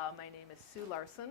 My name is Sue Larson,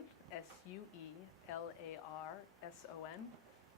Suelarson.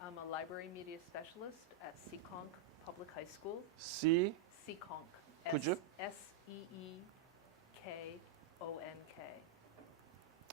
I'm a library media specialist at Seekonk Public High School. C. Seekonk. Could you? Seekonk.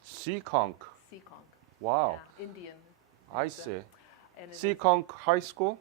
Seekonk. Seekonk. Wow. Yeah, Indian. I It's, see. And Seekonk High School?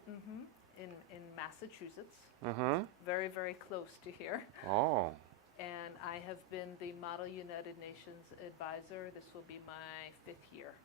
in Massachusetts. Mm-hmm. Very, very close to here. Oh. And I have been the Model United Nations advisor. This will be my 5th year.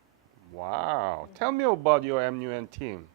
Wow. Tell me about your MUN team.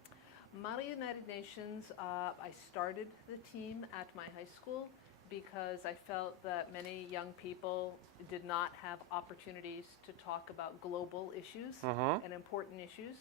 Model United Nations, I started the team at my high school because I felt that many young people did not have opportunities to talk about global issues and important issues.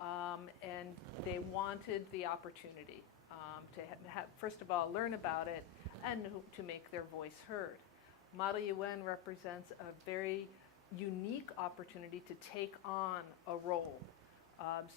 And they wanted the opportunity to first of all, learn about it and to make their voice heard. Model UN represents a very unique opportunity to take on a role.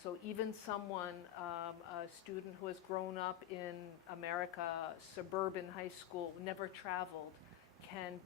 So even someone, a student who has grown up in America, suburban high school, never traveled, can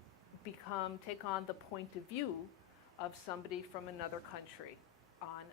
take on the point of view of somebody from another country on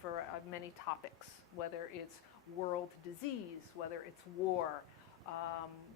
for many topics, whether it's world disease, whether it's war,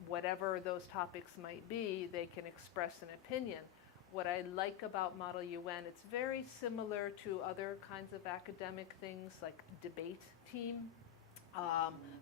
whatever those topics might be, they can express an opinion. What I like about Model UN, it's very similar to other kinds of academic things like debate team,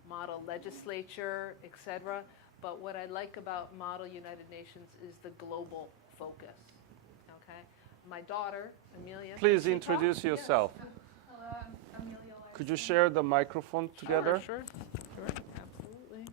model legislature, etc. But what I like about Model United Nations is the global focus. Okay, my daughter, Emilia. Please introduce yourself. Hello, I'm Emilia. Larson. Could you share the microphone together? Sure, absolutely.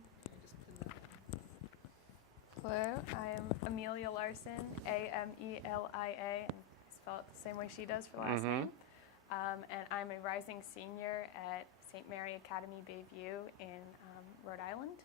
Hello, I am Emilia Larson, Amelia, and I spell it the same way she does for the last name. And I'm a rising senior at St. Mary Academy Bayview in Rhode Island.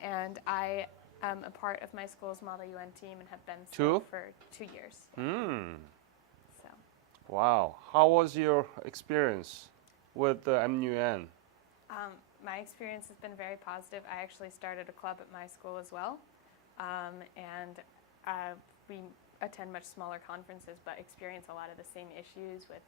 And I am a part of my school's Model UN team and have been so for 2 years. So. Wow. How was your experience with the MUN? My experience has been very positive. I actually started a club at my school as well. And we attend much smaller conferences, but experience a lot of the same issues with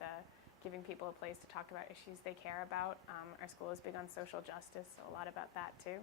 giving people a place to talk about issues they care about. Our school is big on social justice, so a lot about that too.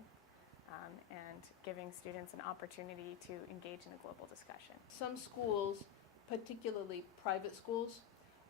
And giving students an opportunity to engage in a global discussion. Some schools, particularly private schools,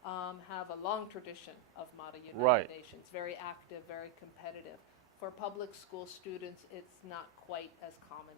have a long tradition of Model United Nations, very active, very competitive. For public school students, it's not quite as common.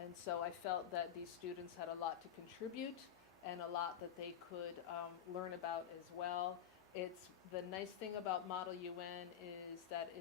And so I felt that these students had a lot to contribute and a lot that they could learn about as well. It's the nice thing about Model UN is that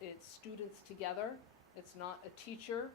it's students together. It's not a teacher,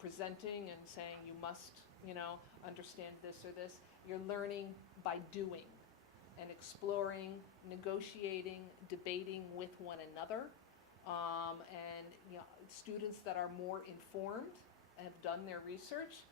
presenting and saying you must, understand this or this. You're learning by doing and exploring, negotiating, debating with one another. And students that are more informed and have done their research,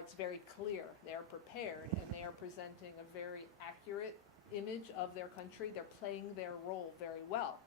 it's very clear. They are prepared and they are presenting a very accurate image of their country. They're playing their role very well.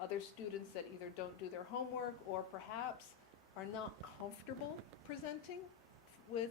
Other students that either don't do their homework or perhaps are not comfortable presenting with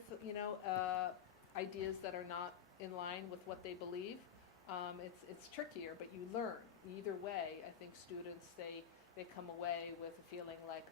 ideas that are not in line with what they believe. It's trickier, but you learn. Either way, I think students, they come away with a feeling like,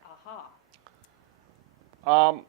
aha.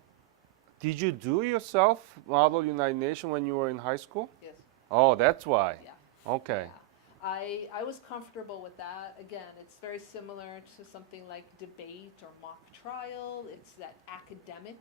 Did you do yourself Model United Nations when you were in high school? Yes. Oh, that's why. Yeah. Okay. Yeah. I was comfortable with that. Again, it's very similar to something like debate or mock trial. It's that academic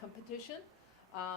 competition.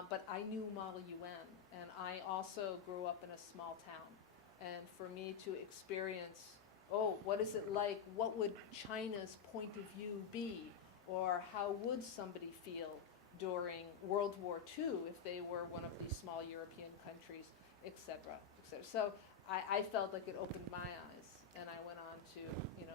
But I knew Model UN, and I also grew up in a small town. And for me to experience, what is it like? What would China's point of view be? Or how would somebody feel during World War II if they were one of these small European countries, et cetera, et cetera. So I felt like it opened my eyes, and I went on to,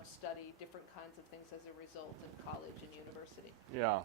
study different kinds of things as a result in college and university. Yeah.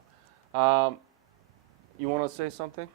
You want to say something?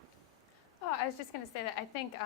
Oh, I was just going to say that I think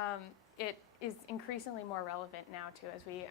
it is increasingly more relevant now, too, as we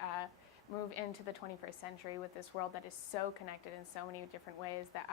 move into the 21st century with this world that is so connected in so many different ways that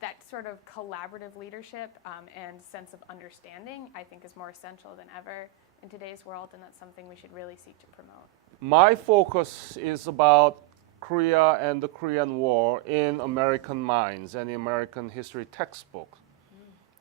that sort of collaborative leadership and sense of understanding, I think, is more essential than ever in today's world, and that's something we should really seek to promote. My focus is about Korea and the Korean War in American minds and the American history textbook.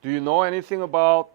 Do you know anything about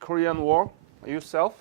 Korean War yourself?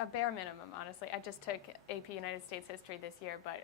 A bare minimum, honestly. I just took AP United States History this year, but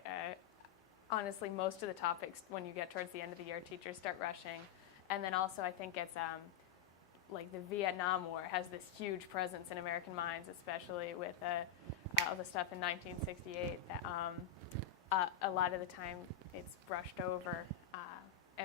honestly, most of the topics, when you get towards the end of the year, teachers start rushing. And then also, I think it's like the Vietnam War has this huge presence in American minds, especially with all the stuff in 1968. A lot of the time, it's brushed over,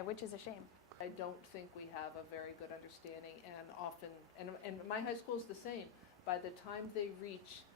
which is a shame. I don't think we have a very good understanding, and often, and my high school is the same. By the time they reach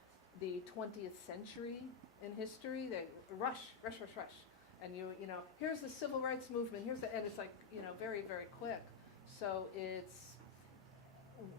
the 20th century in history, they rush. And you know, here's the civil rights movement, and it's like, you know, very, very quick. So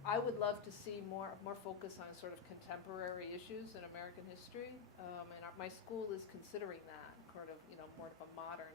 I would love to see more focus on sort of contemporary issues in American history, and my school is considering that, kind of, you know, more of a modern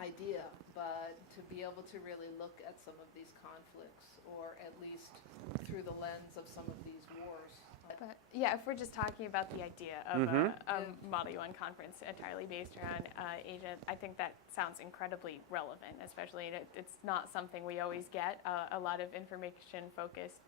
idea, but to be able to really look at some of these conflicts, or at least through the lens of some of these wars. But yeah, if we're just talking about the idea of a Model UN conference entirely based around Asia, I think that sounds incredibly relevant, especially it's not something we always get, a lot of information focused.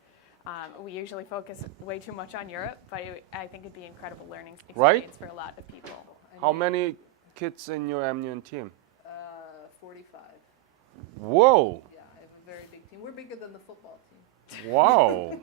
We usually focus way too much on Europe, but I think it'd be an incredible learning experience for a lot of people. How many kids in your MUN team? 45. Whoa! Yeah, I have a very big team. We're bigger than the football team. Wow!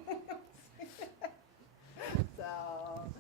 So,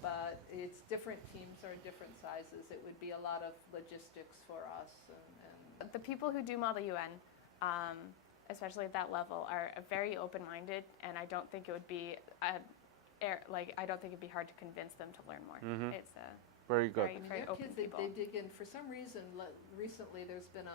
but it's different teams are different sizes. It would be a lot of logistics for us. And the people who do Model UN, especially at that level, are very open-minded, and I don't think it would be I don't think it'd be hard to convince them to learn more. It's very good. very open kids, people. they dig in. For some reason, recently there's been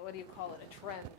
what do you call it? A trend,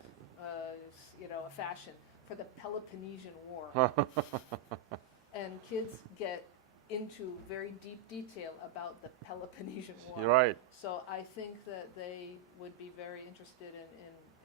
you know, a fashion for the Peloponnesian War. And kids get into very deep detail about the Peloponnesian War. You're right. So I think that they would be very interested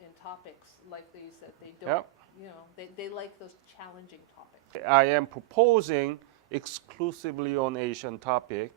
in topics like these that they don't, you know, they like those challenging topics. I am proposing exclusively on Asian topic,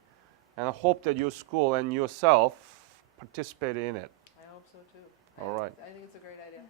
and I hope that your school and yourself participate in it. I hope so too. All right. I think it's a great idea.